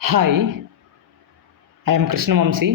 Hi, I am Krishna Vamsi.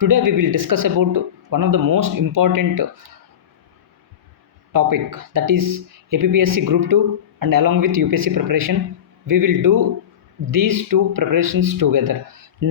Today we will discuss about one of the most important topic, that is APPSC Group 2, and along with UPSC preparation we will do these two preparations together.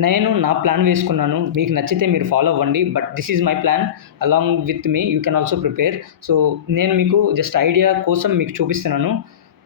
నేను నా plan వేసుకున్నాను, మీకు నచ్చితే మీరు follow అవ్వండి, but this is my plan. Along with me you can also prepare. So నేను మీకు just idea కోసం మీకు చూపిస్తున్నాను,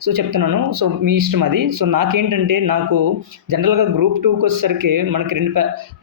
సో చెప్తున్నాను. సో మీ ఇష్టం అది. సో నాకేంటంటే నాకు జనరల్గా గ్రూప్ టూకి వచ్చేసరికి మనకి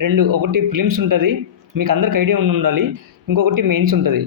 రెండు ఒకటి ఫిలిమ్స్ ఉంటుంది, మీకు అందరికి ఐడియా ఉండాలి. ఇంకొకటి మెయిన్స్ ఉంటుంది,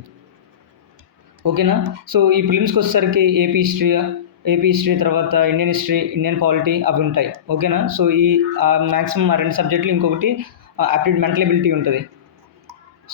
ఓకేనా. సో ఈ ఫిలిమ్స్కి వచ్చేసరికి ఏపీ హిస్టరీ తర్వాత ఇండియన్ హిస్టరీ, ఇండియన్ పాలిటీ అవి ఉంటాయి, ఓకేనా. సో ఈ మ్యాక్సిమం ఆ రెండు సబ్జెక్టులు, ఇంకొకటి యాప్టిట్యూడ్ మెంటల్ ఎబిలిటీ ఉంటుంది.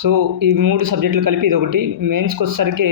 సో ఈ మూడు సబ్జెక్టులు కలిపి ఇది ఒకటి. మెయిన్స్కి వచ్చేసరికి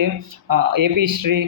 AP history,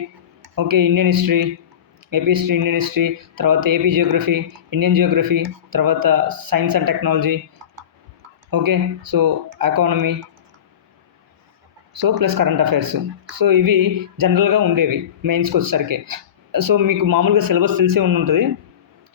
okay, Indian history, Indian history, తర్వాత ఏపీ జియోగ్రఫీ, ఇండియన్ జియోగ్రఫీ, తర్వాత science and technology, okay. So economy, so plus current affairs. So ఇవి జనరల్గా ఉండేవి మెయిన్స్కి వచ్చేసరికి. సో మీకు మామూలుగా సిలబస్ తెలిసే ఉంటుంది.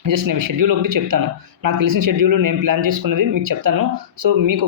జస్ట్ నేను షెడ్యూల్ ఒకటి చెప్తాను, నాకు తెలిసిన షెడ్యూల్ నేను ప్లాన్ చేసుకున్నది మీకు చెప్తాను. సో మీకు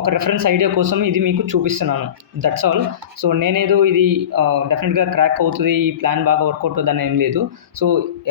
ఒక రెఫరెన్స్ ఐడియా కోసం ఇది మీకు చూపిస్తున్నాను, దట్స్ ఆల్. సో నేనేదో ఇది డెఫినెట్గా క్రాక్ అవుతుంది, ఈ ప్లాన్ బాగా వర్కౌట్ అవుతుంది ఏం లేదు. సో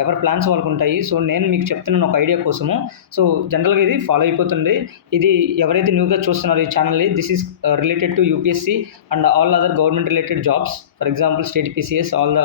ఎవరి ప్లాన్స్ వాళ్ళకు ఉంటాయి. సో నేను మీకు చెప్తున్నాను ఒక ఐడియా కోసము. సో జనరల్గా ఇది ఫాలో అయిపోతుంది. ఇది ఎవరైతే న్యూగా చూస్తున్నారో ఈ channel, this is related to UPSC and all other government related jobs. For example state PCS, all the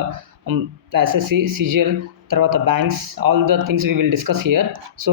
SSC, CGL, తర్వాత banks, all the things we will discuss here. So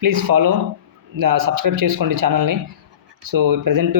please follow, subscribe చేసుకోండి ఛానల్ని. So present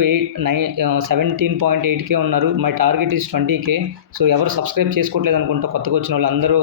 17.8K ఉన్నారు, my target is 20K. So ఎవరు subscribe చేసుకోవట్లేదు అనుకుంటా, కొత్తగా వచ్చిన వాళ్ళు అందరూ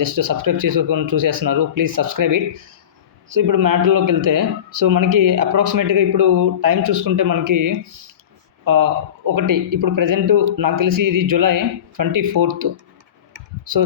జస్ట్ సబ్స్క్రైబ్ చేసుకొని చూసేస్తున్నారు. Please subscribe it. సో ఇప్పుడు మ్యాటర్లోకి వెళ్తే, సో మనకి అప్రాక్సిమేట్గా ఇప్పుడు టైం చూసుకుంటే మనకి ఇప్పుడు ప్రజెంట్ నాకు తెలిసి ఇది జూలై 24th. సో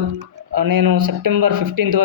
నేను సెప్టెంబర్ 15th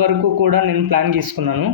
వరకు కూడా నేను ప్లాన్ తీసుకున్నాను,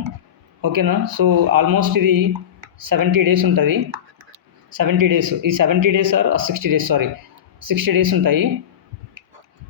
ఓకేనా. సో ఆల్మోస్ట్ ఇది 70 days ఉంటుంది. 70 days, ఈ 70 days ఆర్ 60 days, 60 days ఉంటాయి.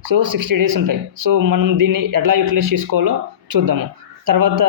సో 60 days ఉంటాయి. సో మనం దీన్ని ఎట్లా యూటిలైజ్ చేసుకోవాలో చూద్దాము. తర్వాత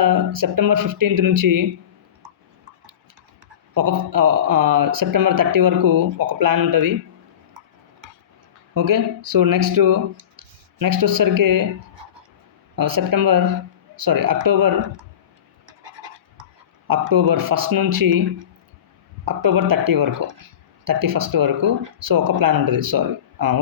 సెప్టెంబర్ 15th నుంచి సెప్టెంబర్ 30 వరకు ఒక ప్లాన్ ఉంటుంది, ఓకే. సో నెక్స్ట్ వచ్చేసరికి అక్టోబర్ 1st నుంచి అక్టోబర్ 31st వరకు సో ఒక ప్లాన్ ఉంటుంది,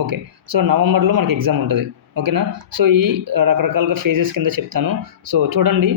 ఓకే. సో నవంబర్లో మనకి ఎగ్జామ్ ఉంటుంది, ఓకేనా. సో ఈ రకరకాలుగా ఫేజెస్ కింద చెప్తాను. సో చూడండి,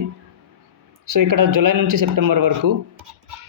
సో ఇక్కడ జూలై నుంచి సెప్టెంబర్ వరకు,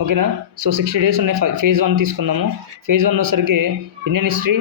ఓకేనా. సో 60 days ఉన్నాయి. ఫేజ్ 1 తీసుకుందాము. ఫేజ్ 1 వచ్చేసరికి Indian history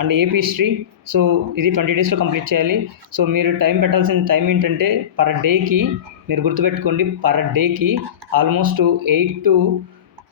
and AP history. So ఇది 20 daysలో కంప్లీట్ చేయాలి. సో మీరు టైం పెట్టాల్సిన టైం ఏంటంటే, పర్ డేకి మీరు గుర్తుపెట్టుకోండి, పర్ డేకి ఆల్మోస్ట్ 8 to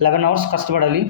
11 hours కష్టపడాలి.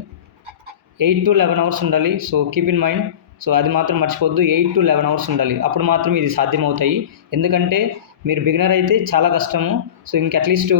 8 to 11 hours ఉండాలి. So keep in mind. So అది మాత్రం మర్చిపోద్దు, 8 to 11 hours ఉండాలి. అప్పుడు మాత్రం ఇది సాధ్యమవుతాయి. ఎందుకంటే మీరు బిగినర్ అయితే చాలా కష్టము. సో అట్లీస్ట్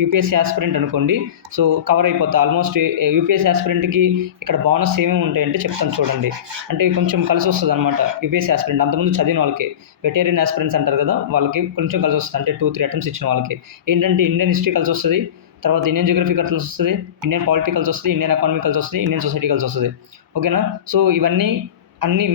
యూపీఎస్సీ ఆస్పిరెంట్ అనుకోండి, సో కవర్ అయిపోతుంది ఆల్మోస్ట్. యూపీఎస్సీ ఆస్పిరెంట్కి ఇక్కడ బోనస్ ఏమేమి ఉంటాయంటే చెప్తాను చూడండి. అంటే కొంచెం కలిసి వస్తుంది అనమాట యూపీఎస్సీ ఆస్పిరెంట్. అంతకుముందు చదివిన వాళ్ళకి, వెటేరియన్ ఆస్పిరెంట్స్ అంటారు కదా, వాళ్ళకి కొంచెం కలిసి వస్తుంది. అంటే 2-3 attempts ఇచ్చిన వాళ్ళకి ఏంటంటే ఇండియన్ హిస్టరీ కలిసి వస్తుంది, తర్వాత ఇండియన్ జియోగ్రఫీ కలిసి వస్తుంది, ఇండియన్ పాలిటీ కలిసి వస్తుంది, ఇండియన్ ఎకానమీ కలిసి వస్తుంది, ఇండియన్ సొసైటీ కలిసి వస్తుంది, ఓకేనా. సో ఇవన్నీ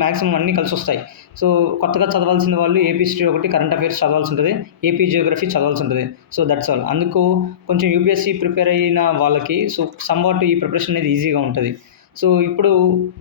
మ్యాక్సిమం అన్నీ కలిసి వస్తాయి. సో కొత్తగా చదవాల్సిన వాళ్ళు ఏపీ హిస్టరీ ఒకటి, కరెంట్ అఫైర్స్ చదవాల్సి ఉంటుంది, ఏపీ జియోగ్రఫీ చదవాల్సి ఉంటుంది. So that's all. అందుకు కొంచెం యూపీఎస్సీ ప్రిపేర్ అయిన వాళ్ళకి సో సమ్వాట్ ఈ ప్రిపరేషన్ అనేది ఈజీగా ఉంటుంది. సో ఇప్పుడు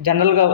జనరల్గా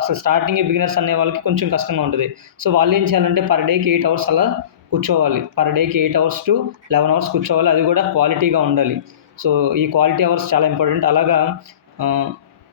అసలు స్టార్టింగ్ బిగినర్స్ అనే వాళ్ళకి కొంచెం కష్టంగా ఉంటుంది. సో వాళ్ళు ఏం చేయాలంటే పర్ డేకి 8 hours అలా కూర్చోవాలి. పర్ డేకి 8 hours to 11 hours కూర్చోవాలి. అది కూడా క్వాలిటీగా ఉండాలి. సో ఈ క్వాలిటీ అవర్స్ చాలా ఇంపార్టెంట్.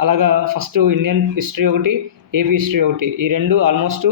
అలాగా ఫస్ట్ ఇండియన్ హిస్టరీ ఒకటి, ఏపీ హిస్టరీ ఒకటి, ఈ రెండు ఆల్మోస్ట్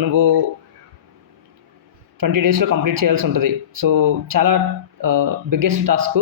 నువ్వు 20 daysలో కంప్లీట్ చేయాల్సి ఉంటుంది. సో చాలా బిగ్గెస్ట్ టాస్క్.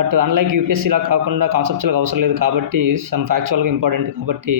బట్ అన్లైక్ యూపీఎస్సీలా కాకుండా కాన్సెప్చువల్గా అవసరం లేదు కాబట్టి, సమ్ ఫ్యాక్చువల్గా ఇంపార్టెంట్ కాబట్టి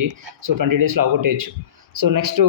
సో 20 daysలో అవగొట్టేయచ్చు. సో నెక్స్ట్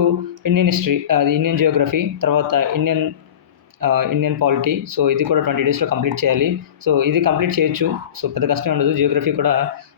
ఇండియన్ హిస్టరీ, అది ఇండియన్ జియోగ్రఫీ, తర్వాత ఇండియన్ పాలిటీ. సో ఇది కూడా 20 daysలో కంప్లీట్ చేయాలి. సో ఇది కంప్లీట్ చేయొచ్చు. సో పెద్ద కష్టం ఉండదు. జియోగ్రఫీ కూడా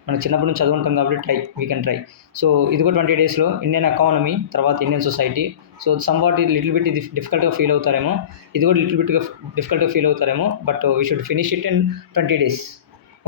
మనం చిన్నప్పటి నుంచి చదువుకుంటాం కాబట్టి వీ కెన్ ట్రై. సో ఇది కూడా 20 daysలో. ఇండియన్ ఎకానమీ, తర్వాత Indian society, so somewhat little bit ఇది డిఫికల్ట్గా ఫీల్ అవుతారేమో, ఇది కూడా లిటిల్ బిట్గా డిఫికల్ట్గా ఫీల్ అవుతారేమో, but we should finish it in 20 days.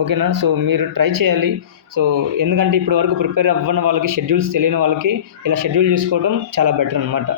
ఓకేనా? సో మీరు ట్రై చేయాలి. సో ఎందుకంటే ఇప్పటి వరకు ప్రిపేర్ అవ్వని వాళ్ళకి, షెడ్యూల్స్ తెలియని వాళ్ళకి ఇలా షెడ్యూల్ చేసుకోవడం చాలా బెటర్ అనమాట.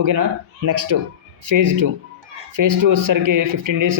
ఓకేనా? Next phase 2. ఫేజ్ 2 వచ్చేసరికి 15 days.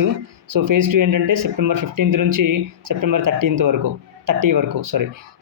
సో ఫేజ్ 2 ఏంటంటే సెప్టెంబర్ 15th నుంచి సెప్టెంబర్ 30 వరకు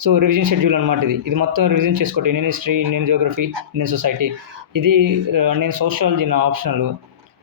సో రివిజన్ షెడ్యూల్ అనమాట. ఇది మొత్తం రివిజన్ చేసుకోండి. Indian history, Indian Geography, Indian society. ఇది నేను సోషియాలజీ నా ఆప్షనల్.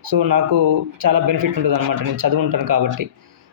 సో నాకు చాలా బెనిఫిట్ ఉంటుంది అనమాట, నేను చదువుంటాను కాబట్టి.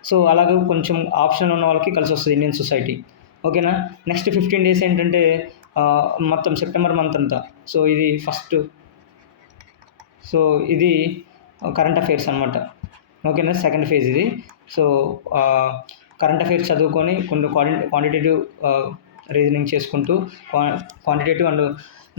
సో అలాగే కొంచెం ఆప్షన్ ఉన్న వాళ్ళకి కలిసి వస్తుంది ఇండియన్ సొసైటీ. ఓకేనా? నెక్స్ట్ 15 days ఏంటంటే మొత్తం సెప్టెంబర్ మంత్ అంతా. సో ఇది ఫస్ట్. సో ఇది కరెంట్ అఫైర్స్ అనమాట. ఓకేనా? సెకండ్ ఫేజ్ ఇది. సో కరెంట్ అఫైర్స్ చదువుకొని కొన్ని క్వాంటిటేటివ్ రీజనింగ్ చేసుకుంటూ క్వాంటిటేటివ్ అండ్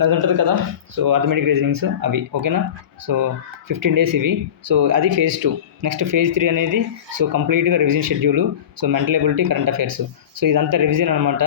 అది ఉంటుంది కదా, సో అథమెటిక్ రీజనింగ్స్ అవి. ఓకేనా? సో 15 days ఇవి. సో అది ఫేజ్ 2. నెక్స్ట్ ఫేజ్ 3 అనేది సో కంప్లీట్గా revision schedule. So mental ability, current affairs. So ఇదంతా రివిజన్ అనమాట.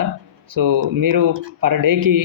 సో మీరు పర్ డేకి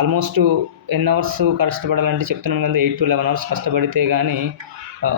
ఆల్మోస్ట్ ఎన్ని అవర్స్ కష్టపడాలంటే చెప్తున్నాను కదా, 8 to 11 hours కష్టపడితే కానీ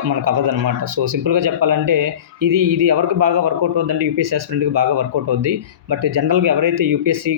మనకు అవ్వదనమాట. సో సింపుల్గా చెప్పాలంటే ఇది ఎవరికి బాగా వర్కౌట్ అవుద్దంటే యూపీఎస్సీ ఆస్పిరెంట్కి బాగా వర్కౌట్ అవుద్ది. బట్ జనరల్గా ఎవరైతే యూపీఎస్సీ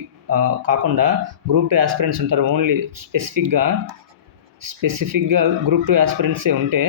కాకుండా గ్రూప్ 2 ఆస్పిరెంట్స్ ఉంటారో, ఓన్లీ స్పెసిఫిక్గా గ్రూప్ 2 ఆస్పిరెంట్సే ఉంటే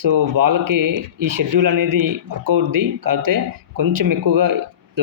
సో వాళ్ళకి ఈ షెడ్యూల్ అనేది వర్క్ అవుద్ది. కాకపోతే కొంచెం ఎక్కువగా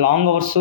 లాంగ్ అవర్స్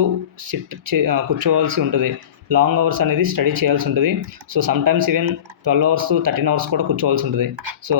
కూర్చోవాల్సి ఉంటుంది. లాంగ్ అవర్స్ అనేది స్టడీ చేయాల్సి ఉంటుంది. So sometimes even 12 hours 13 hours కూడా కూర్చోవాల్సి ఉంటుంది. సో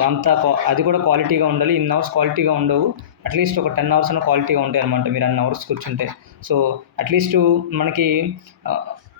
అది కూడా క్వాలిటీగా ఉండాలి. ఇన్ని అవర్స్ క్వాలిటీగా ఉండవు, అట్లీస్ట్ ఒక 10 hours అన్న క్వాలిటీగా ఉంటాయి అనమాట మీరు అన్ని అవర్స్ కూర్చుంటే. సో అట్లీస్ట్ మనకి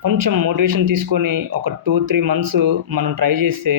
కొంచెం మోటివేషన్ తీసుకొని ఒక 2-3 months మనం ట్రై చేస్తే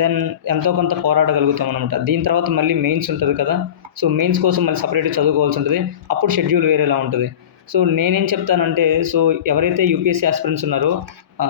దెన్ ఎంతో కొంత పోరాడగలుగుతాం అనమాట. దీని తర్వాత మళ్ళీ మెయిన్స్ ఉంటుంది కదా, సో మెయిన్స్ కోసం మళ్ళీ సపరేట్గా చదువుకోవాల్సి ఉంటుంది. అప్పుడు షెడ్యూల్ వేరేలా ఉంటుంది. సో నేనేం చెప్తానంటే, సో ఎవరైతే యూపీఎస్సీ ఆస్పిరెంట్స్ ఉన్నారో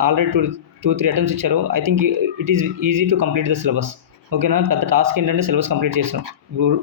ఆల్రెడీ 2-3 attempts ఇచ్చారో, I think it is easy to complete the syllabus. ఓకేనా? పెద్ద టాస్క్ ఏంటంటే సిలబస్ కంప్లీట్ చేస్తాం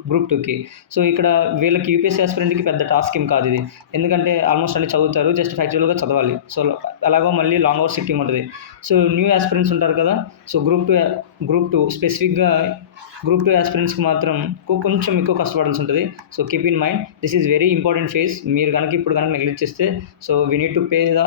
గ్రూప్ 2కి. సో ఇక్కడ వీళ్ళకి యూపీఎస్సీ ఆస్పిరెంట్కి పెద్ద టాస్క్ ఏం కాదు ఇది. ఎందుకంటే ఆల్మోస్ట్ అన్ని చదువుతారు, జస్ట్ ఫ్యాక్చువల్గా చదవాలి. సో అలాగో మళ్ళీ లాంగ్ అవర్స్ సిట్టింగ్ ఉంటుంది. సో న్యూ ఆస్పిరెంట్స్ ఉంటారు కదా, సో గ్రూప్ టూ స్పెసిఫిక్గా గ్రూప్ 2 ఆస్పిరెంట్స్కి మాత్రం కొంచెం ఎక్కువ కష్టపడాల్సి ఉంటుంది. So keep in mind, this is very important phase. మీరు కనుక ఇప్పుడు నెగ్లెక్ట్ చేస్తే so we need to pay the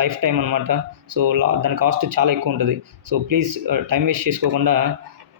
life time అనమాట. సో దాని కాస్ట్ చాలా ఎక్కువ ఉంటుంది. సో ప్లీజ్ టైం వేస్ట్ చేసుకోకుండా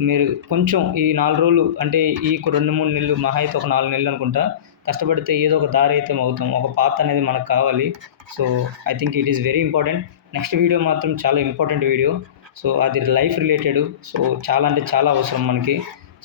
మీరు కొంచెం ఈ 4 రోజులు అంటే ఈ 2-3 నెలలు, మహా అయితే ఒక 4 నెలలు అనుకుంటా కష్టపడితే ఏదో ఒక దారి అయితే అవుతాం. ఒక పాత్ అనేది మనకు కావాలి. So I think it is very important. Next video మాత్రం చాలా ఇంపార్టెంట్ వీడియో. సో అది లైఫ్ రిలేటెడ్. సో చాలా అంటే చాలా అవసరం మనకి.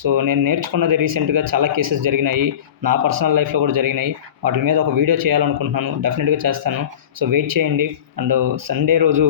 సో నేను నేర్చుకున్నది రీసెంట్గా చాలా కేసెస్ జరిగినాయి, నా పర్సనల్ లైఫ్లో కూడా జరిగినాయి. వాటి మీద ఒక వీడియో చేయాలనుకుంటున్నాను, డెఫినెట్గా చేస్తాను. సో వెయిట్ చేయండి. అండ్ సండే రోజు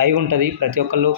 లైవ్ ఉంటుంది. ప్రతి ఒక్కళ్ళు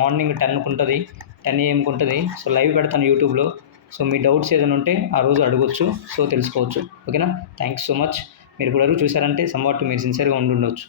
మార్నింగ్ 10కి ఉంటుంది, 10 AM ఉంటుంది. సో లైవ్ పెడతాను యూట్యూబ్లో. సో మీ డౌట్స్ ఏదైనా ఉంటే ఆ రోజు అడగొచ్చు, సో తెలుసుకోవచ్చు. ఓకేనా? Thanks so much. మీరు ఇప్పుడు వరకు చూసారంటే సంవాట్ మీరు సిన్సియర్గా ఉండుండొచ్చు.